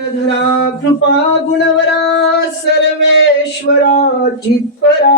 धरा कृपा गुणवरा सर्वेश्वरा चित्परा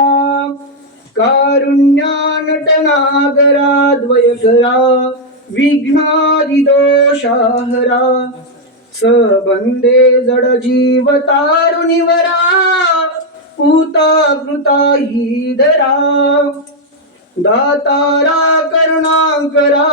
कारुण्यानटनागरा द्वयकरा विघ्नादिदोषाहरा सबंधे जड जीव तारुणीवरा पूता कृता ही धरा दातारा करुणाकरा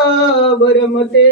वरमते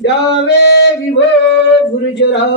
द्यावे विभो गुर्जरा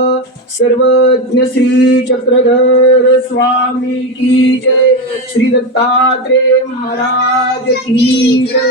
सर्वज्ञ श्री चक्रधर स्वामी की जय श्री दत्तात्रेय महाराज की जय।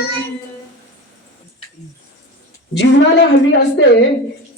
जीवनाला हवी असते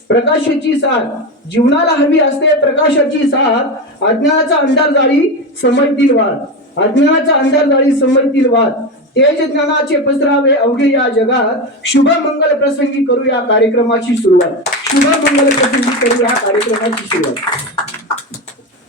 प्रकाशाची साथ, जीवनाला हवी असते प्रकाशाची साथ, अज्ञानाचा अंधार जाळी समजतील वाद, अज्ञानाचा अंधार जाळी समजतील वाद, तेज ज्ञानाचे पसरावे अवघे या जगात, शुभ मंगल प्रसंगी करू या कार्यक्रमाची सुरुवात, शुभ मंगल प्रसंगी करू या कार्यक्रमाची सुरुवात।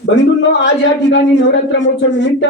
बंधूंनो, आज या ठिकाणी नवरात्र महोत्सव निमित्त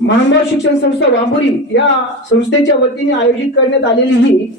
महानुभाव शिक्षण संस्था वांबोरी या संस्थेच्या वतीने आयोजित करण्यात आलेली ही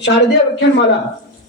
शारदीय व्याख्यानमाला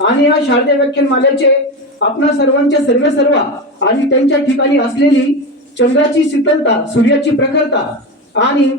आणि या शारदीय व्याख्यानमालेचे आपणा सर्वांच्या सर्व आणि त्यांच्या ठिकाणी असलेली चंद्राची शीतलता, सूर्याची प्रखरता आणि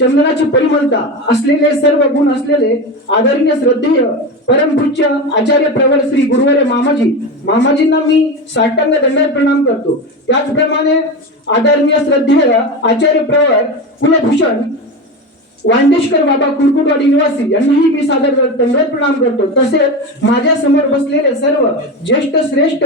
चंदनाची परिमलता असलेले सर्व गुण असलेले आदरणीय श्रद्धेय परमपूज्य आचार्य प्रवर श्री गुरुवर्य मामाजींना मी साष्टांग दंडवत प्रणाम करतो। त्याचप्रमाणे आदरणीय श्रद्धेय आचार्य प्रवर कुलभूषण वांडेशकर बाबा कुरकुटवाडी निवासी यांनाही मी सादर दंडवत प्रणाम करतो। तसेच माझ्या समोर बसलेले सर्व ज्येष्ठ श्रेष्ठ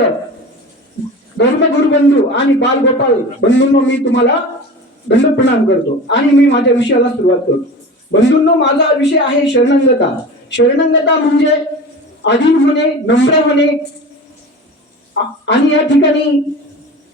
धर्मगुरु बंधू आणि बालगोपाल बंधूंनो मी तुम्हाला दंडवत प्रणाम करतो आणि मी माझ्या विषयाला सुरुवात करतो। बंधूंनो, माझा विषय आहे शरणंगता। शरणंगता म्हणजे अधीन होणे, नम्र होणे आणि या ठिकाणी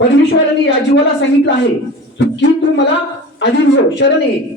परमेश्वराने या जीवाला सांगितलं आहे की तू मला अधीन हो, शरण ये।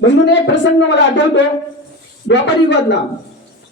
बंधूने प्रसंग मला आठवतो द्वापार युगातला।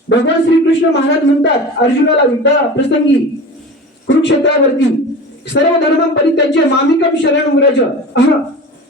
भगवान श्रीकृष्ण महाराज म्हणतात अर्जुनाला युद्धा प्रसंगी कुरुक्षेत्रावरती सर्व धर्म परित्याज्य मामिकम शरण व्रज।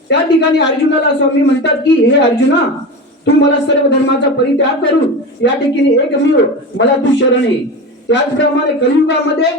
त्या ठिकाणी अर्जुनाला स्वामी म्हणतात की हे अर्जुना, तू मला सर्व धर्माचा परित्याग करून या ठिकाणी एकमेव मला तू शरण ये। त्याचप्रमाणे कलियुगामध्ये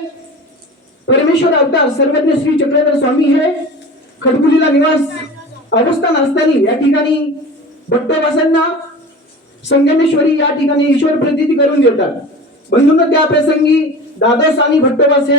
परमेश्वर अवतार सर्वज्ञ श्री चक्रधर स्वामी हे खडकुलीला निवास अवस्थान असताना या ठिकाणी भक्तवासांना संगमेश्वरी या ठिकाणी ईश्वर प्रतीती करून देतात। बंधूंनो, त्या प्रसंगी द्वादश आणि भट्टवास हे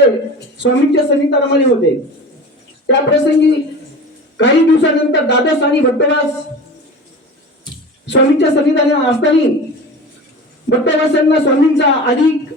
स्वामींच्या सन्निधानामध्ये होते। त्या प्रसंगी काही दिवसानंतर द्वादश आणि भट्टवास स्वामींच्या सन्निधानात असताना भट्टवासांना स्वामींचा अधिक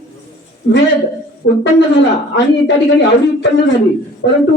वेद उत्पन्न झाला आणि त्या ठिकाणी आवडी उत्पन्न झाली। परंतु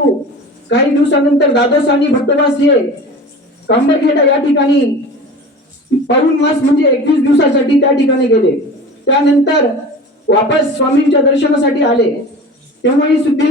काही दिवसानंतर द्वादश आणि भट्टवास हे कांबरखेडा या ठिकाणी पाऊण मास म्हणजे 21 दिवसासाठी त्या ठिकाणी गेले। त्यानंतर वापस स्वामींच्या दर्शनासाठी आले। तेव्हाही सुद्धा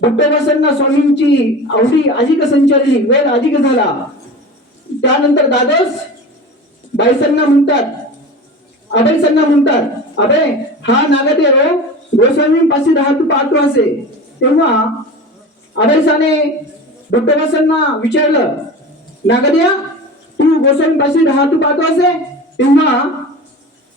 भट्टवासांना स्वामींची आवडी अधिक संचारली, वेळ अधिक झाला। त्यानंतर द्वादश बाईसांना म्हणतात, अभयसांना म्हणतात, अभय हा नागदेव गोस्वामींपाशी राहतो पाहतो असे। तेव्हा अभयसाने भट्टवासांना विचारलं, नागदेव तू गोस्वामींपाशी राहतो पाहतो असे? तेव्हा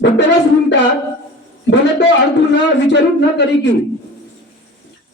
भट्टवास म्हणतात, भले तो अर्थ न विचारू न करी की।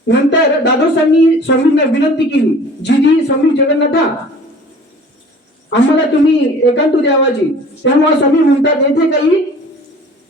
नंतर द्वादशांनी स्वामींना विनंती केली, जी स्वामी जगन्नाथा आम्हाला तुम्ही एकांत द्यावाजी। तेव्हा स्वामी म्हणतात,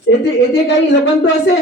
येथे काही लोकांतो असे?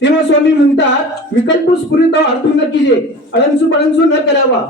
तेव्हा स्वामी म्हणतात, विकल्प स्फुरित अर्थ न कीजे, अळंसू न करावा,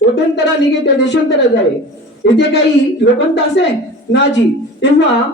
ओठंतरा निघे त्या देशांतरा जाय, येथे काही लोकांत असे नाजी। तेव्हा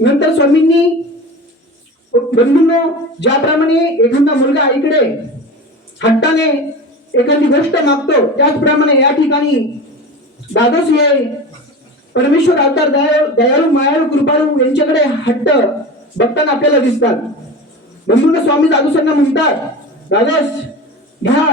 नंतर स्वामींनी बंधूंनो, ज्याप्रमाणे एखादा मुलगा इकडे हट्टाने एखादी गोष्ट मागतो, त्याचप्रमाणे या ठिकाणी द्वादश हे परमेश्वर अवतार दयाळू मायाळू कृपाळू यांच्याकडे हट्ट बघताना आपल्याला दिसतात। बंधूंनो, स्वामी द्वादशांना म्हणतात, द्वादश घ्या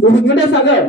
घुमटे सागर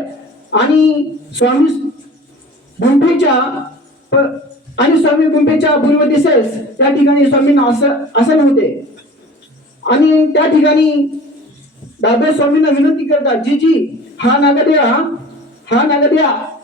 आणि स्वामी गुंफेच्या पूर्व दिशेस त्या ठिकाणी स्वामींना आसन होते आणि त्या ठिकाणी द्वादश स्वामींना विनंती करतात, जी हा नागद्या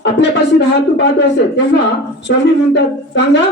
आपल्यापाशी राहतो पाहतो असे। तेव्हा स्वामी म्हणतात, सांगा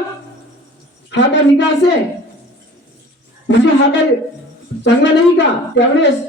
हा का निघा असे? म्हणजे हा काय चांगला नाही का? त्यावेळेस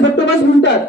भक्तोबास म्हणतात,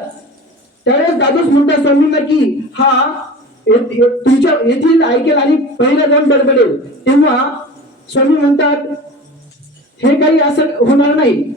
त्यावेळेस दादूस म्हणतात स्वामींना की हा तुमच्या येथील ऐकेल आणि पहिला जाऊन बडबडेल. तेव्हा स्वामी म्हणतात हे काही असं होणार नाही.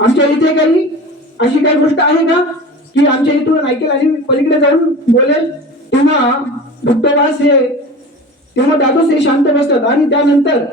आमच्या इथे काही अशी काही गोष्ट आहे का की आमच्या इथून ऐकेल आणि पलीकडे जाऊन बोलेल? तेव्हा भक्तोबास तेव्हा दादोस हे शांत बसतात आणि त्यानंतर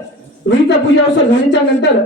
वेळीचा पूजा अवसर झाल्याच्या नंतर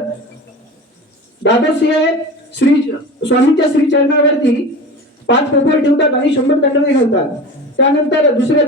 दादोस हे स्वामींच्या श्री चरणावरती 5 पोपट ठेवतात आणि 100 दंडवत घालतात. त्यानंतर दुसऱ्या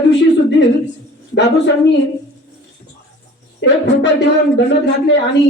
दिवशी सुद्धा दादोसांनी एक पोपट ठेवून दंडवत घातले आणि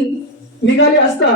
निघाले असता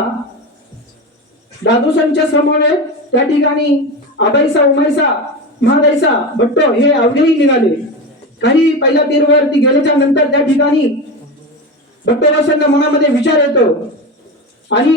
दादोसांच्या समवेत त्या ठिकाणी आबाईसा, उमाईसा, महादाईसा, भट्टो हे अवघेही निघाले. काही पहिल्या तीरवरती गेल्याच्या नंतर त्या ठिकाणी भट्टोबासांच्या मनामध्ये विचार येतो आणि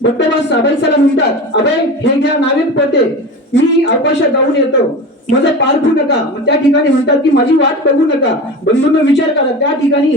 भट्टोबास आबाईसाला म्हणतात, अभय हे घ्या नावेत पोते, मी अवकाशात जाऊन येतो, माझं पारखू नका. मग त्या ठिकाणी म्हणतात की माझी वाट बघू नका, बंधूंनो विचार करा. त्या ठिकाणी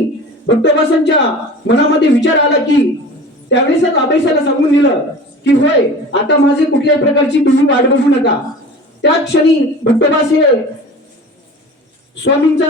भट्टोबासांच्या मनामध्ये विचार आला की त्यावेळेसच आबाईसाला सांगून दिलं की होय आता माझे कुठल्याही प्रकारची तुम्ही वाट बघू नका. त्या क्षणी भट्टोबास हे स्वामींचा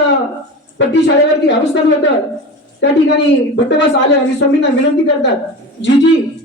पट्टीशाळेवरती अवस्थान होतं. त्या ठिकाणी भट्टोबास आले आणि स्वामींना विनंती करतात, जीजी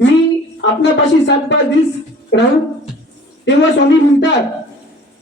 मी आपणापाशी 7-5 दिवस राहू? तेव्हा स्वामी म्हणतात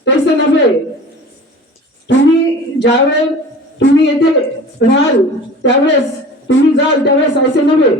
तसे नव्हे, तुम्ही ज्यावेळेस तुम्ही येथे राहाल त्यावेळेस तुम्ही जाल त्यावेळेस असे नव्हे.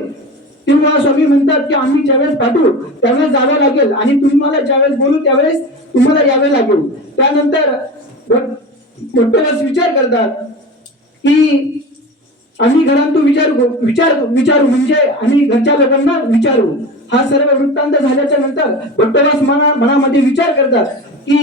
तेव्हा स्वामी म्हणतात की आम्ही ज्यावेळेस पाठवू त्यावेळेस जावं लागेल आणि तुम्हाला ज्यावेळेस बोलू त्यावेळेस तुम्हाला यावे लागेल. त्यानंतर भट्टोबास विचार करतात की आम्ही घरातून विचारू म्हणजे आम्ही घरच्या लोकांना विचारू. हा सर्व वृत्तांत झाल्याच्या नंतर भट्टोबास मनामध्ये विचार करतात की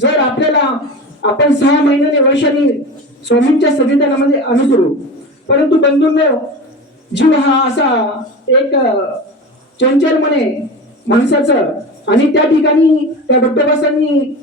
जर आपण 6 महिन्याने वर्षांनी स्वामींच्या संविधानामध्ये अनुसरू, परंतु बंधूंनो जीव हा असा एक चंचल म्हणे माणसाचं. आणि त्या ठिकाणी त्या भट्टोबासांनी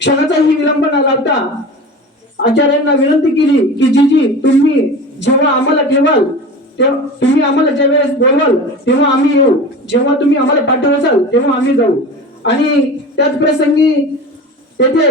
क्षणाचाही विलंब न लावता आचार्यांना विनंती केली की जीजी तुम्ही जेव्हा आम्हाला ठेवाल तुम्ही आम्हाला ज्या वेळेस बोलवाल तेव्हा आम्ही येऊ, जेव्हा तुम्ही आम्हाला पाठवाल तेव्हा आम्ही जाऊ. आणि त्याच प्रसंगी तेथे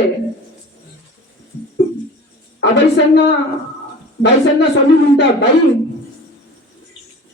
बाईसांना स्वामी म्हणतात,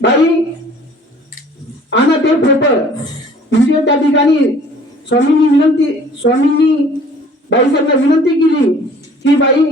बाई आणा ते पोपट. म्हणजे त्या ठिकाणी स्वामींनी बाईसांना विनंती केली की बाई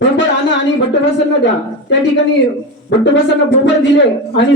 पोपट आणा आणि भट्टोबासांना द्या. त्या ठिकाणी भट्टोबासांना पोपट दिले आणि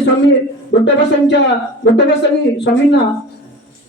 भट्टोबासांनी स्वामींना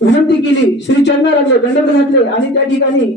विनंती केली, श्री चरणाला दंडवत घातले आणि त्या ठिकाणी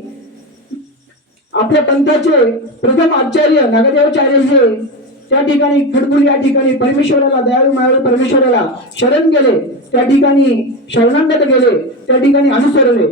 आपल्या पंथाचे प्रथम आचार्य नागदेवाचार्य हे त्या ठिकाणी खडकुल या ठिकाणी परमेश्वराला दयाळू मायाळू परमेश्वराला शरण गेले. त्या ठिकाणी शरणागत गेले, त्या ठिकाणी अनुसरले.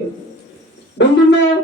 बंधूंनो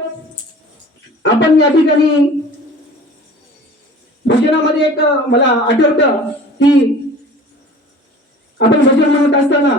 आपण या ठिकाणी भजनामध्ये एक मला आठवतं की आपण भजन म्हणत असताना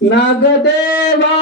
नागदेवा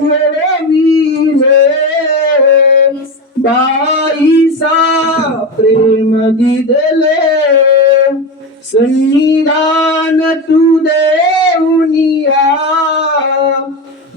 देवीले बाईसा प्रेम दिदले सन्निधान तू देऊनिया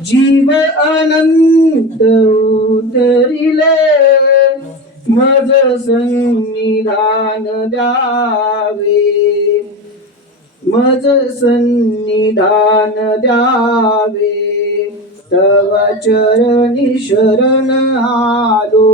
जीव अनंत उतरिले मज सन्निधान द्यावे मज सन्निधान द्यावे तव चरणी शरण आलो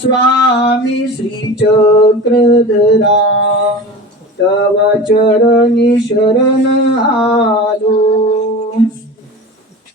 स्वामी श्री चक्रधरा तव चरणी शरण आलो.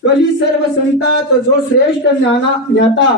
कली सर्व संतात जो श्रेष्ठ ज्ञाता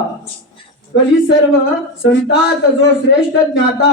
कली सर्व संतात जो श्रेष्ठ ज्ञाता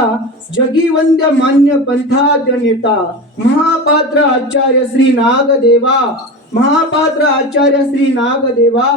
जगी वंद्य मान्य पंथाद्य नेता महापात्र आचार्य श्री नागदेवा महापात्र आचार्य श्री नागदेवा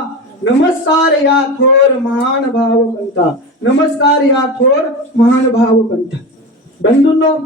नमस्कार या थोर महान भाव पंथा नमस्कार या थोर महान भाव पंथ. बंधूंनो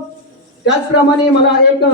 त्याचप्रमाणे मला एक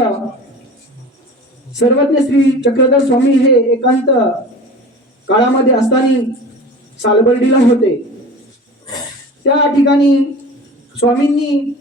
सर्वज्ञ श्री चक्रधर स्वामी हे एकांत काळामध्ये असताना सालबर्डीला होते. त्या ठिकाणी स्वामींनी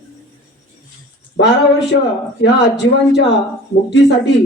12 वर्ष या जीवांच्या मुक्तीसाठी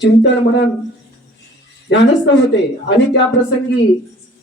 चिंतन मनन ध्यानस्थ होते. आणि त्या प्रसंगी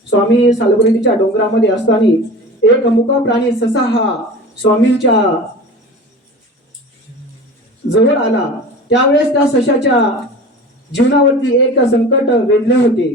स्वामी सालबर्डीच्या डोंगरामध्ये असताना एक मुका प्राणी ससा हा स्वामींच्या जवळ आला. त्यावेळेस त्या सशाच्या जीवनावरती एक संकट वेधले होते.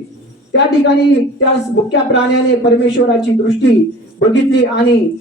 त्या ठिकाणी त्या मुक्या प्राण्याने परमेश्वराची दृष्टी बघितली आणि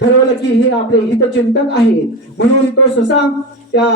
ठरवलं की हे आपले हितचिंतक आहेत, म्हणून तो ससा त्या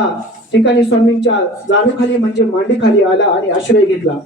ठिकाणी स्वामींच्या जाणूखाली म्हणजे मांडीखाली आला आणि आश्रय घेतला.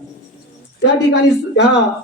त्या ठिकाणी ह्या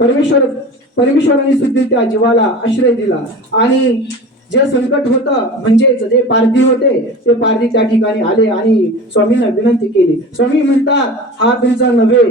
परमेश्वराने सुद्धा त्या जीवाला आश्रय दिला आणि जे संकट होतं म्हणजेच जे पारधी होते ते पारधी त्या ठिकाणी आले आणि स्वामींना विनंती केली. स्वामी म्हणतात, हा तुमचा नव्हे,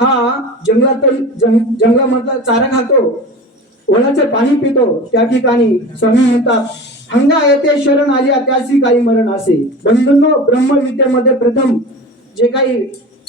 हा जंगलामधला चारा खातो, वनाचे पाणी पितो. त्या ठिकाणी स्वामी म्हणतात, हंगा येथे शरण आल्या त्याची काही मरण असे. बंधूंनो, ब्रह्मविद्येमध्ये प्रथम जे काही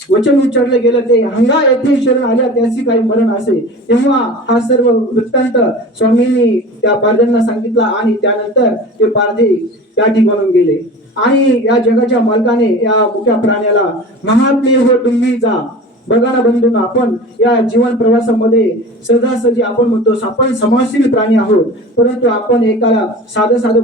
वचन उच्चारले गेलं ते हंगा येथे शरण आल्या त्याची काही मरण असे. तेव्हा हा सर्व वृत्तांत स्वामींनी त्या पारध्यांना सांगितला आणि त्यानंतर ते पारधे त्या ठिकाणून गेले. आणि या जगाच्या मालकाने या मुक्या प्राण्याला महात्मे हो तुम्ही जा. बघा ना बंधूंनो, आपण या जीवन प्रवासामध्ये सहजासहजी आपण म्हणतो आपण समाजशील प्राणी आहोत, परंतु आपण एकाला साधं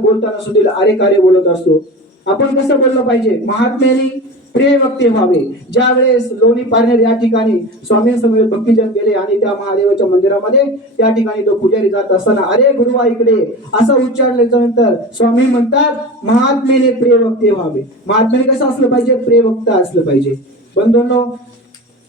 बोलताना सुद्धा अरे कार्य बोलत असतो. आपण कसं बोललं पाहिजे? महात्म्याने प्रिय वक्ते व्हावे. ज्या वेळेस लोणी पारनेर या ठिकाणी स्वामींसमोर भक्तीजन गेले आणि त्या महादेवाच्या मंदिरामध्ये त्या ठिकाणी तो पुजारी जात असताना अरे गुरुवा इकडे असं उच्चारल्याच्या नंतर स्वामी म्हणतात महात्म्याने प्रिय वक्ते व्हावे. महात्म्याने कसं असलं पाहिजे? प्रिय वक्ता असलं पाहिजे. बंधूंनो,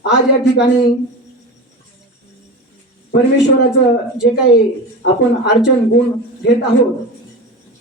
आज या ठिकाणी परमेश्वराचं जे काही आपण अर्चन गुण घेत आहोत,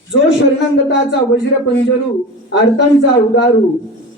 जो शरणांगताचा वज्र पंजरू अर्थांचा उदारू,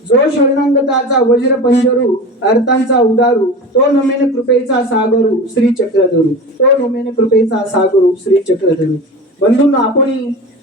जो शरणांगताचा वज्र पंजरू अर्थांचा उदारू, तो नमेन कृपेचा सागरू श्री चक्रधरू, तो नमेन कृपेचा सागरू श्री चक्रधरू. बंधूंनो, आपण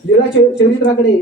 लीळा चरित्राकडे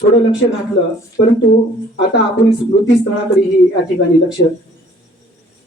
थोडं लक्ष घातलं, परंतु आता आपण स्मृतीस्थळाकडेही या ठिकाणी लक्ष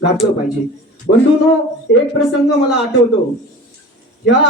घातलं पाहिजे. बंधूंनो, एक प्रसंग मला आठवतो. या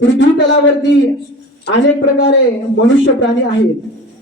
पृथ्वी तलावरती अनेक प्रकारे मनुष्य प्राणी आहेत.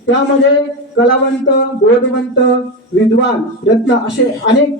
त्यामध्ये कलावंत, बोधवंत, विद्वान, रत्न असे अनेक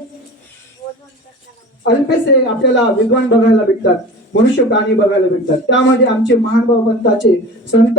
अल्पेसे आपल्याला विद्वान बघायला भेटतात, मनुष्य प्राणी बघायला भेटतात. त्यामध्ये आमचे महानुभाव पंथाचे संत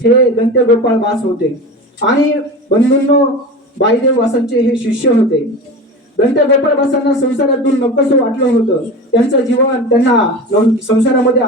हे दंते गोपाळ वास होते आणि बंधूंनो बाईदेव वासांचे हे शिष्य होते. दंते गोपाळ वासांना संसारातून नकोसं वाटलं होतं. त्यांचं जीवन त्यांना संसारामध्ये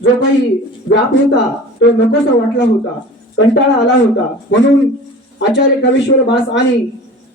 जो काही व्याप होता तो नकोसा वाटला होता, कंटाळा आला होता. म्हणून आचार्य कवीश्वर भास आणि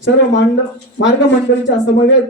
सर्व मार्ग मंडळीच्या समवेत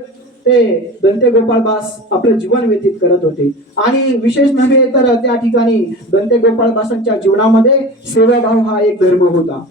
ते दंते गोपाळ भास आपलं जीवन व्यतीत करत होते. आणि विशेष नव्हे तर त्या ठिकाणी दंते गोपाळ भासांच्या जीवनामध्ये सेवाभाव हा एक धर्म होता.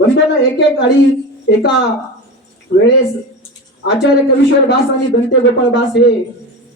बंधूंनो, एका वेळेस आचार्य कवीश्वर भास आणि दंते गोपाळ भास हे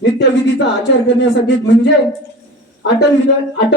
नित्यविधीचा आचार करण्यासाठी म्हणजे अटल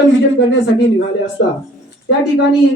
विजन करण्यासाठी निघाले असता. त्या ठिकाणी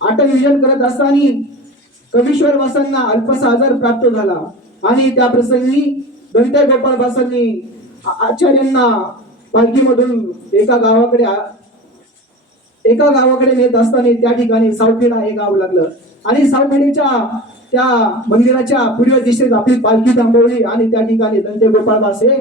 अटल विजन करत असताना कवीश्वर वासांना अल्पसा आजार प्राप्त झाला आणि त्या प्रसंगी दंते गोपाळ वासांनी आचार्यांना पालखीमधून एका गावाकडे नेत असताना त्या ठिकाणी सावखेडा हे गाव लागलं आणि सावखेडीच्या त्या मंदिराच्या पूर्व दिशेत आपली पालखी थांबवली आणि त्या ठिकाणी दंते गोपाळ वास हे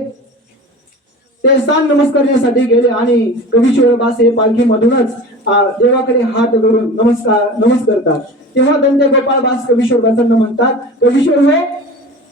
ते स्थान नमस्कारण्यासाठी गेले आणि कवीश्वर भास हे पालखीमधूनच देवाकडे हात धरून नमस्कारतात. तेव्हा दंते गोपाळ भास कवीश्वर भासांना म्हणतात, कवीश्वर हे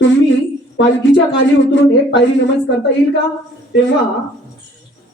तुम्ही पालखीच्या खाली उतरून एक पायरी नमस्कार करता येईल का? तेव्हा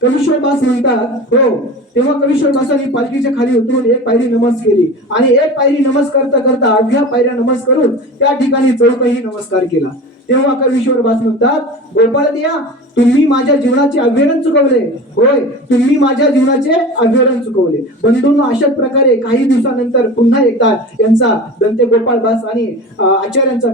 कवीश्वर भास म्हणतात हो. तेव्हा कवीश्वर भासांनी पालखीच्या खाली उतरून एक पायरी नमस्कार केली आणि एक पायरी नमस्कार करता अवघ्या पायऱ्या नमस्कार करून त्या ठिकाणी चौकही नमस्कार केला. तेव्हा कवीश्वर भास म्हणतात, गोपाळ दिया तुम्ही माझ्या जीवनाचे अभ्यारण चुकवले. होय, तुम्ही माझ्या जीवनाचे अभ्यारण चुकवले. बंधूंनो, अशाच प्रकारे काही दिवसानंतर पुन्हा एकदा यांचा दंते गोपाळ भास आणि आचार्यांचा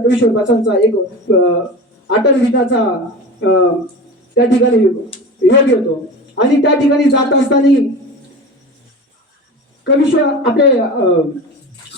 कवीश्वर भासांचा एक अटल विजनाचा त्या ठिकाणी योग येतो आणि त्या ठिकाणी जात असताना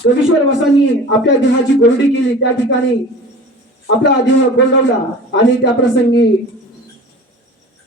कवीश्वर वासांनी आपल्या देहाची कोरडी केली. त्या ठिकाणी आपला देह गोंडवला आणि त्या प्रसंगी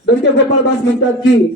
दंते गोपाळ भास म्हणतात की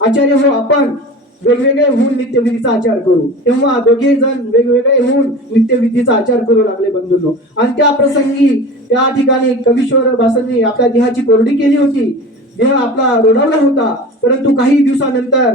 आचार्य हो आपण वेगवेगळे होऊन नित्यविधीचा आचार करू. तेव्हा दोघे जण वेगवेगळे होऊन नित्यविधीचा आचार करू लागले बंधूंनो. आणि त्या प्रसंगी त्या ठिकाणी कवीश्वर भासांनी आपल्या देहाची कोरडी केली होती. देह आपला रोडावला होता. परंतु काही दिवसानंतर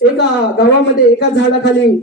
एका गावामध्ये एका झाडाखाली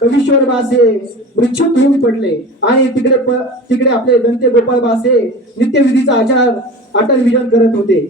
कवीश्वर बास हे मृच्छत होऊन पडले आणि तिकडे आपले दंते गोपाळ बास हे नित्यविधीचा आचार अटल विजन करत होते.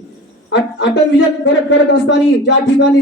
अटल विजन करत असताना ज्या ठिकाणी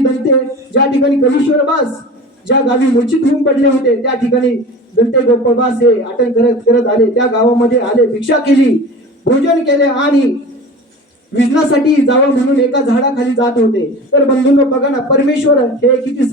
कवीश्वर बास ज्या गावी मूर्छित होऊन पडले होते त्या ठिकाणी दंते गोपाळ बास हे अटल करत आले. त्या गावामध्ये आले, भिक्षा केली, भोजन केले आणि विजनासाठी जावं म्हणून एका झाडाखाली जात होते. तर बंधूंनो बघा ना, परमेश्वराचं किती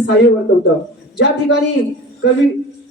सहाय्य वर्तवतं. ज्या ठिकाणी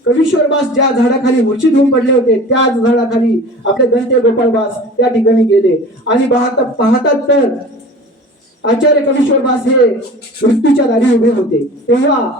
कवीश्वर बास ज्या झाडाखाली मूर्छित होऊन पडले होते त्याच झाडाखाली आपले दंते गोपाळ बास त्या ठिकाणी गेले आणि पाहतात तर आचार्य कवीश्वर बास हे मृत्यूच्या दारी उभे होते. तेव्हा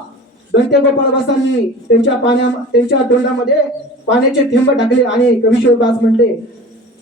दंते गोपाळ बासांनी त्यांच्या तोंडामध्ये पाण्याचे थेंब टाकले आणि कवीश्वर बास म्हटले,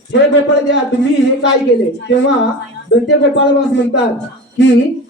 हे गोपाळ द्या, तुम्ही हे काय केले? तेव्हा दंते गोपाळ बास म्हणतात की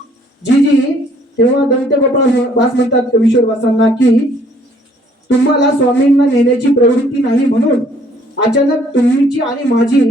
तेव्हा दंते गोपाळ बास म्हणतात कवीश्वर बासांना की तुम्हाला स्वामींना नेण्याची प्रवृत्ती नाही म्हणून अचानक तुमची आणि माझी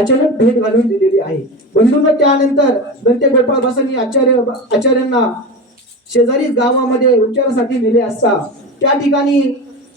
अचानक भेट घालून दिलेली आहे. बंधूंनो त्यानंतर दंते गोपाळ बासांनी आचार्यांना शेजारी गावामध्ये उपचारासाठी नेले असता त्या ठिकाणी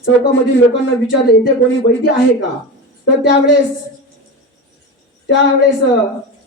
चौकामधील लोकांना विचारले, इथे कोणी वैद्य आहे का? तर त्यावेळेस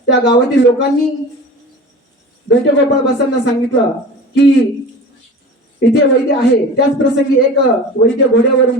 त्या गावातील लोकांनी दंते गोपाळ बासांना सांगितलं की इथे वैद्य आहे. त्याच प्रसंगी एक वैद्य घोड्यावरून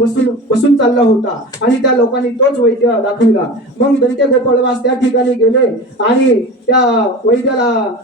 बसून चालला होता आणि त्या लोकांनी तोच वैद्य दाखविला. मग दंते गोपाळ बास त्या ठिकाणी गेले आणि त्या वैद्याला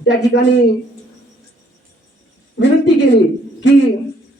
त्या ठिकाणी विनंती केली की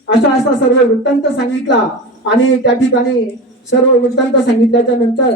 असा सर्व वृत्तांत सांगितला आणि त्या ठिकाणी सर्व वृत्तांत सांगितल्याच्या नंतर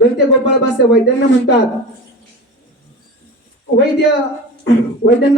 दंते गोपाळ बास वैद्यांना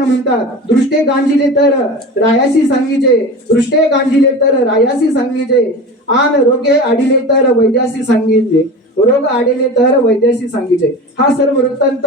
म्हणतात दृष्टे गांजिले तर रायासी सांगिजे, दृष्टे गांजिले तर रायासी सांगिजे, आन रोगे आडिले तर वैद्यासी सांगिजे, रोग आडिले तर वैद्यासी सांगिजे. हा सर्व वृत्तांत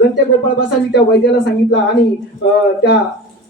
दंते गोपाळ बासांनी त्या वैद्याला सांगितला आणि त्या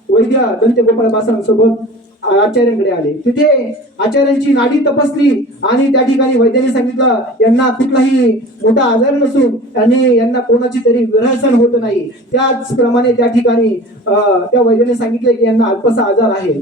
वैद्य दंते गोपाळ बासांसोबत आचार्यांकडे आले. तिथे आचार्यांची नाडी तपासली आणि त्या ठिकाणी वैद्याने सांगितलं यांना कुठलाही मोठा आजार नसून आणि यांना कोणाची तरी विरहसन होत नाही. त्याचप्रमाणे त्या ठिकाणी त्या वैद्याने सांगितले की यांना अल्पसा आजार आहे.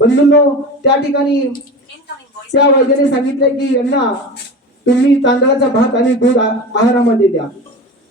बंधूंनो त्या ठिकाणी त्या वैद्याने सांगितले की यांना तुम्ही तांदळाचा भात आणि दूध आहारामध्ये द्या.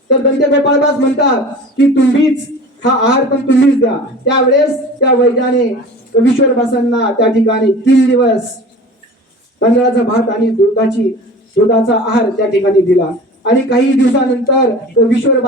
तर दंते गोपाळ बास म्हणतात की तुम्हीच हा आहार पण तुम्हीच द्या. त्यावेळेस त्या वैद्याने कवीश्वर बासांना त्या ठिकाणी 3 दिवस तांदळाचा भात आणि दुधाचा आहार त्या ठिकाणी दिला आणि काही दिवसानंतर कवीश्वर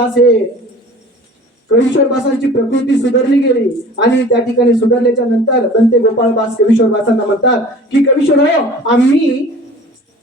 बासांची प्रकृती सुधारली गेली आणि त्या ठिकाणी सुधारल्याच्या नंतर दंते गोपाळ बास कवीश्वर बासांना म्हणतात की कवीश्वर हो, आम्ही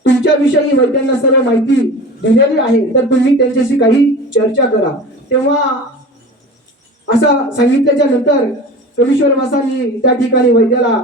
तुमच्याविषयी वैद्यांना सर्व माहिती दिलेली आहे, तर तुम्ही त्यांच्याशी काही चर्चा करा. तेव्हा असं सांगितल्याच्या नंतर कवीश्वर बासांनी त्या ठिकाणी वैद्याला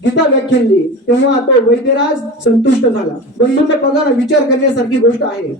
गीता व्याख्यानली. तेव्हा तो वैद्यराज संतुष्ट झाला. बंधूंना बघा ना, विचार करण्यासारखी गोष्ट आहे.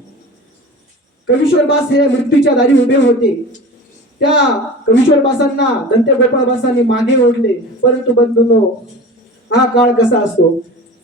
कवीश्वर बास हे मृत्यूच्या दारी उभे होते. त्या कवीश्वर बासांना दंते गोपाळ बासांनी मागे ओढले. परंतु बंधूंनो हा काळ कसा असतो,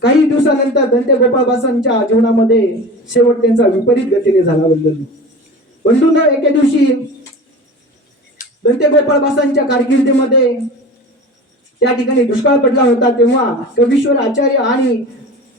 काही दिवसानंतर दंते गोपाळ बासांच्या जीवनामध्ये शेवट त्यांचा विपरीत गतीने झाला. बंधूंनो एके दिवशी दंते गोपाळ बासांच्या कारकिर्दीमध्ये त्या ठिकाणी दुष्काळ पडला होता. तेव्हा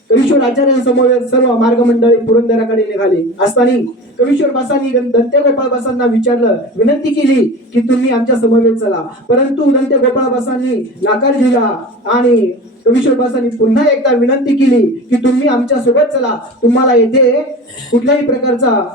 कवीश्वर आचार्यांसमोर सर्व मार्गमंडळी पुरंदराकडे निघाले असताना कवीश्वर बासांनी दंते गोपाळ बासांना विनंती केली की तुम्ही आमच्या समवेत चला. परंतु दंते गोपाळ बासांनी नकार दिला आणि कवीश्वर बासांनी पुन्हा एकदा विनंती केली की तुम्ही आमच्या सोबत चला. तुम्हाला येथे कुठल्याही प्रकारचा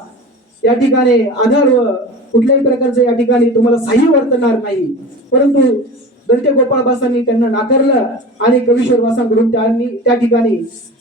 या ठिकाणी आधार व कुठल्याही प्रकारचे या ठिकाणी तुम्हाला साह्य वर्तणार नाही. परंतु दंते गोपाळ बासांनी त्यांना नाकारलं आणि कवीश्वर बासांकडून त्यांनी त्या ठिकाणी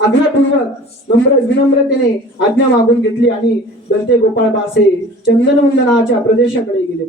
आग्रहपूर्वक विनम्रतेने आज्ञा मागून घेतली आणि दंते गोपाळ बास हे चंदनवंदनाच्या प्रदेशाकडे गेले.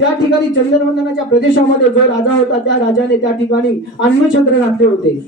त्या ठिकाणी चंदनवंदनाच्या प्रदेशामध्ये जो राजा होता त्या राजाने त्या ठिकाणी अन्नछत्र घातले होते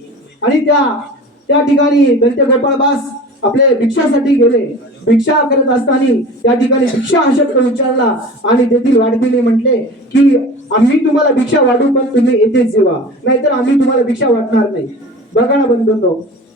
आणि त्या ठिकाणी दंते गोपाळ बास आपले भिक्षासाठी गेले. भिक्षा करत असताना त्या ठिकाणी भिक्षा हा शब्द उच्चारला आणि तेथील वाढपीने म्हटले की आम्ही तुम्हाला भिक्षा वाढू पण तुम्ही येथेच जेवा, नाहीतर आम्ही तुम्हाला भिक्षा वाटणार नाही. बघा ना बंधूंनो,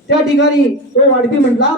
त्या ठिकाणी तो वाढपी म्हटला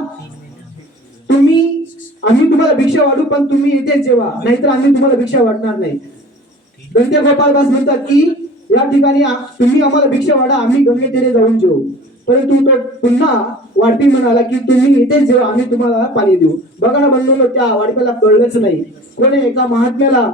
आम्ही तुम्हाला भिक्षा वाढू पण तुम्ही इथेच जेवा, नाहीतर आम्ही तुम्हाला भिक्षा वाटणार नाही. दंते गोपाळदास म्हणतात की या ठिकाणी तुम्ही आम्हाला भिक्षा वाढा, आम्ही गंगेतीरे जाऊन जेवू. परंतु तो पुन्हा वाढपी म्हणाला की तुम्ही इथेच जेवा, आम्ही तुम्हाला पाणी देऊ. बघा ना बंधूंनो, त्या वाढप्याला कळलंच नाही. कोणी एका महात्म्याला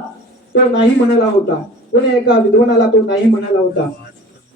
तो नाही म्हणाला होता, कोणी एका विद्वानाला तो नाही म्हणाला होता.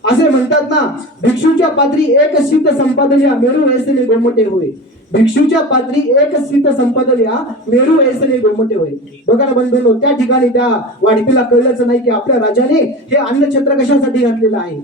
असे म्हणतात ना, भिक्षूच्या पात्री एक सिद्ध संपादन मेरू ऐसने गोमटे होय. भिक्षूच्या पात्री एक सिद्ध संपादन मेरू ऐसने गोमटे होय. बघा ना बंधूंनो, त्या ठिकाणी त्या वाढपीला कळलंच नाही की आपल्या राजाने हे अन्नछत्र कशासाठी घातलेलं आहे,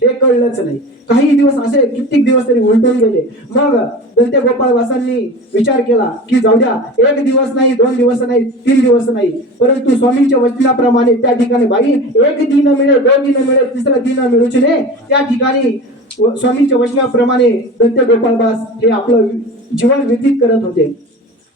हे कळलंच नाही. काही दिवस असे कित्येक दिवस तरी उलटून गेले. मग दंते गोपाळदासांनी विचार केला की जाऊ द्या, एक दिवस नाही, 2 दिवस नाही, 3 दिवस नाही, परंतु स्वामींच्या वचनाप्रमाणे त्या ठिकाणी बाई एक दिन मिळेल, 2 दिन मिळेल, तिसरा दिन मिळूच नाही. त्या ठिकाणी स्वामींच्या वचनाप्रमाणे दंते गोपाळदास हे आपलं जीवन व्यतीत करत होते.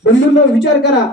बंधूंनो, विचार करा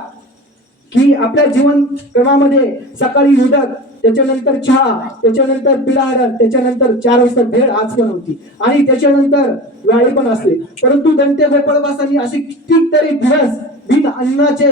की आपल्या जीवन क्रमामध्ये सकाळी उदक, त्याच्यानंतर चहा, त्याच्यानंतर पिढाहार, त्याच्यानंतर 4 वाजता भेळ आज पण होती आणि त्याच्यानंतर व्याळी पण असते. परंतु दंते गोपाळदासांनी असे कितीतरी दिवस बिन अन्नाचे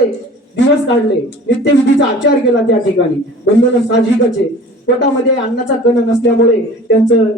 दिवस काढले, नित्यविधीचा आचार केला. त्या ठिकाणी बंधूंनो, साहजिकच आहे, पोटामध्ये अन्नाचा कण नसल्यामुळे त्यांचं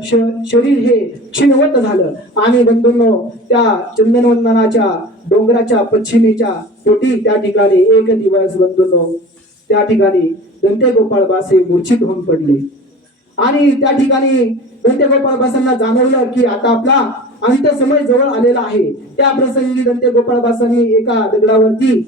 शरीर हे क्षीणवत झालं. आणि बंधूंनो, त्या चंदनवंदनाच्या डोंगराच्या पश्चिमेच्या पोटी त्या ठिकाणी एक दिवस बंधूंनो, त्या ठिकाणी दंते गोपाळदास हे मूर्छित होऊन पडले. आणि त्या ठिकाणी दंते गोपाळदासांना जाणवलं की आता आपला अंत समय जवळ आलेला आहे. त्या प्रसंगी दंते गोपाळदासांनी एका दगडावरती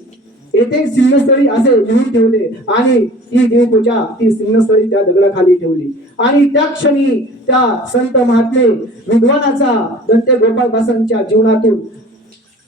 येथे सिंहस्थळी असे लिहून ठेवले आणि ती देवपूजा ती सिंहस्थळी त्या दगडाखाली ठेवली. आणि त्या क्षणी त्या संत महात्मे विद्वानाचा दंते गोपाळदासांच्या जीवनातून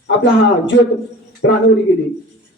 आपला हा ज्योत प्राणवली गेली.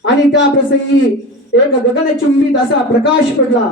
आणि त्या प्रसंगी एक गगनचुंबित असा प्रकाश पडला.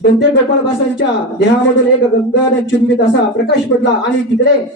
दंते गोपाळदासांच्या देहामधून एक गगनचुंबित असा प्रकाश पडला आणि तिकडे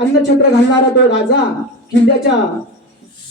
अन्नछत्र घालणारा तो राजा किल्ल्याच्या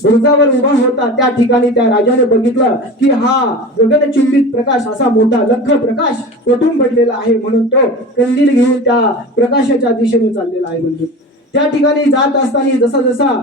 बुरुजावर उभा होता. त्या ठिकाणी त्या राजाने बघितलं की हा गगनचुंबित प्रकाश असा मोठा लख प्रकाश कुठून पडलेला आहे, म्हणून तो कंदील घेऊन त्या प्रकाशाच्या दिशेने चाललेला आहे. म्हणजे त्या ठिकाणी जात असताना जसा जसा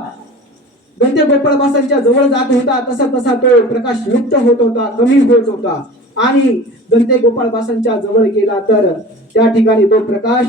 दंते गोपाळदासांच्या जवळ जात होता तसा तसा तो प्रकाश लुप्त होत होता, कमी होत होता. आणि दंते गोपाळदासांच्या जवळ गेला तर त्या ठिकाणी तो प्रकाश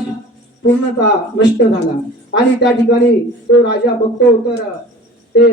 पूर्णतः नष्ट झाला. आणि त्या ठिकाणी तो राजा बघतो तर ते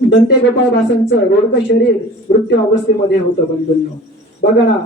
दंते गोपाळदासांचं रोडकं शरीर मृत्यू अवस्थेमध्ये होतं. बंधूंनो, बघा ना,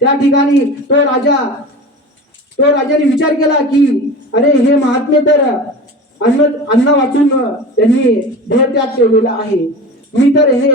त्या ठिकाणी तो राजाने विचार केला की अरे, हे महात्मे तर अन्न वाचून त्यांनी देहत्याग केलेला आहे, मी तर हे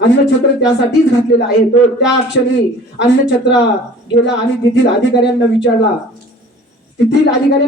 अन्नछत्र त्यासाठीच घातलेलं आहे. तो त्या क्षणी अन्नछत्र गेला आणि तेथील अधिकाऱ्यांना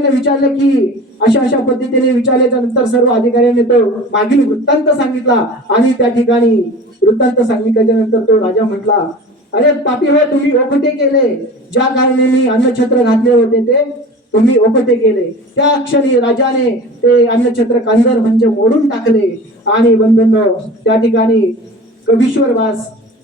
विचारलं की अशा पद्धतीने विचारल्याच्या नंतर सर्व अधिकाऱ्यांनी तो मागील वृत्तांत सांगितला. आणि त्या ठिकाणी वृत्तांत सांगितल्याच्या नंतर तो राजा म्हटला, अरे पापी हो, तुम्ही ओकटे केले, ज्या कारणे मी अन्नछत्र घातले होते ते तुम्ही ओकटे केले. त्या क्षणी राजाने ते अन्नछत्र कांजर म्हणजे मोडून टाकले. आणि बंधूंनो, त्या ठिकाणी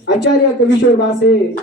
आचार्य कविश्वरबास हे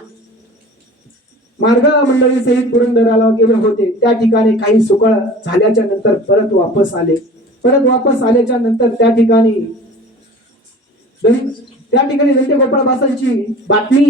मार्गा मंडळी सहित पुरंदराला गेले होते. त्या ठिकाणी काही सुकाळ झाल्याच्या नंतर परत वापस आल्याच्या नंतर त्या ठिकाणी दंते गोपाळदासांची बातमी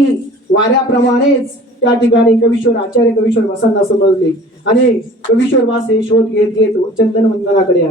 वाऱ्याप्रमाणेच त्या ठिकाणी आचार्य कविश्वरबासांना समजले. आणि कविश्वरबास हे शोध घेत चंदनवंदनाकडे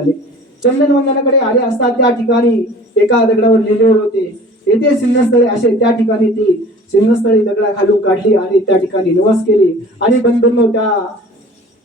आले असता त्या ठिकाणी एका दगडावर लिहिलेले होते, येथे सिंहस्थळे असे. त्या ठिकाणी ती सिंहस्थळी दगडा खालून काढली आणि त्या ठिकाणी निवास केली. आणि बंधूंनो, त्या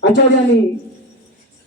आचार्यांनी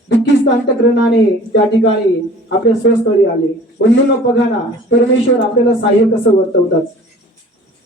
दुःखीस्त अंतःकरणाने त्या ठिकाणी आपल्या स्वस्थळी आले. बंधूंनो, बघा ना, परमेश्वर आपल्याला सहाय्य कसं वर्तवतात.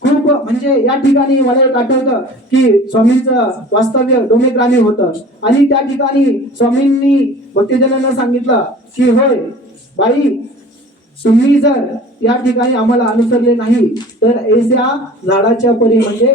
खूप म्हणजे या ठिकाणी मला एक आठवतं की स्वामींचं वास्तव्य डोमेग्रामी होतं आणि त्या ठिकाणी स्वामींनी भक्तजनांना सांगितलं की होय बाई, तुम्ही जर या ठिकाणी आम्हाला अनुसरले नाही तर ऐसा झाडाच्या परी म्हणजे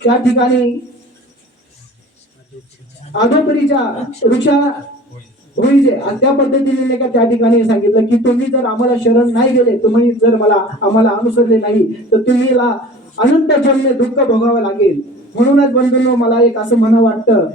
त्या ठिकाणी आदोपरीच्या होईल आणि त्या पद्धतीने नाही का त्या ठिकाणी सांगितलं की तुम्ही जर आम्हाला शरण नाही गेले, तुम्ही जर आम्हाला अनुसरले नाही तर तुम्हीला अनंत जन्मे दुःख भोगावं लागेल. म्हणूनच बंधूंनो मला एक असं म्हणा वाटतं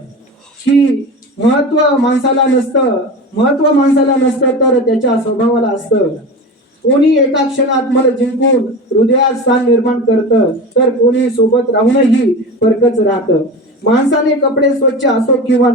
की महत्व माणसाला नसतं तर त्याच्या स्वभावाला असतं. कोणी एका क्षणात मला जिंकून हृदयात स्थान निर्माण करतं, तर कोणी सोबत राहूनही परकच राहतं. माणसाचे कपडे स्वच्छ असो किंवा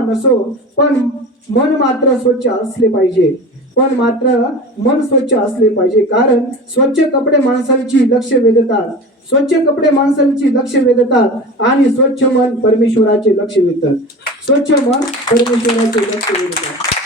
नसो, पण मन मात्र स्वच्छ असले पाहिजे. कारण स्वच्छ कपडे माणसांची लक्ष वेधतात आणि स्वच्छ मन परमेश्वराचे लक्ष वेधतात.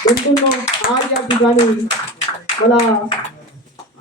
बंधूंनो, आज या ठिकाणी मला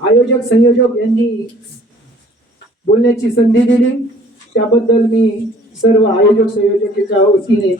आयोजक संयोजक यांनी बोलण्याची संधी दिली, त्याबद्दल मी सर्व आयोजक संयोजकांच्या वतीने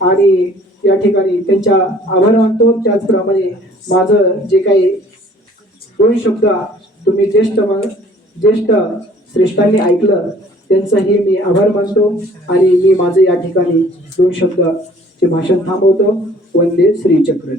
आणि या ठिकाणी त्यांच्या आभार मानतो. त्याचप्रमाणे माझं जे काही दोन शब्द तुम्ही ज्येष्ठ श्रेष्ठांनी ऐकलं त्यांचाही मी आभार मानतो आणि मी माझं या ठिकाणी दोन शब्दाचे भाषण थांबवतो. वंदे श्री चक्र.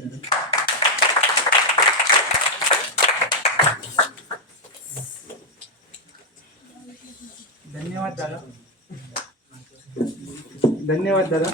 धन्यवाद दादा.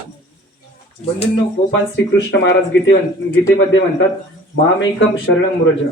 बंधूंनो, गोपाल श्रीकृष्ण महाराज गीतेमध्ये म्हणतात, मामेकम शरणम व्रज,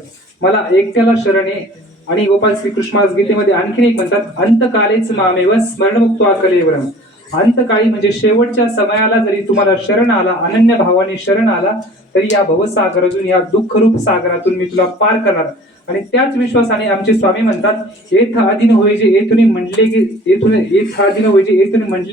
मला एकट्याला शरण आहे. आणि गोपाल श्रीकृष्ण महाराज गीतेमध्ये आणखीन एक म्हणतात, अंतकालेच मामेव स्मरणमुक्त्वा कलेवरम. अंतकाळी म्हणजे शेवटच्या समयाला जरी तुम्हाला शरण आला, अनन्य भावाने शरण आला, तरी या भवसागरातून, या दुःखरूप सागरातून मी तुला पार करणार. आणि त्याच विश्वासाने आमचे स्वामी म्हणतात, येथ आधीन होय जे येथून म्हटले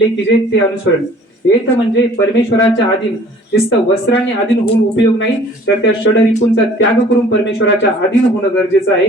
की जे ते अनुसरण. येथ म्हणजे परमेश्वराच्या अधीन, नुसतं वस्त्राने अधीन होऊन उपयोग नाही, तर त्या षडरिपूंचा त्याग करून परमेश्वराच्या अधीन होणं गरजेचं आहे.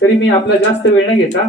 तरी मी आपला जास्त वेळ न घेता,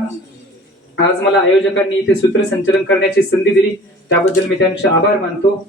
आज मला आयोजकांनी इथे सूत्रसंचलन करण्याची संधी दिली, त्याबद्दल मी त्यांचे आभार मानतो.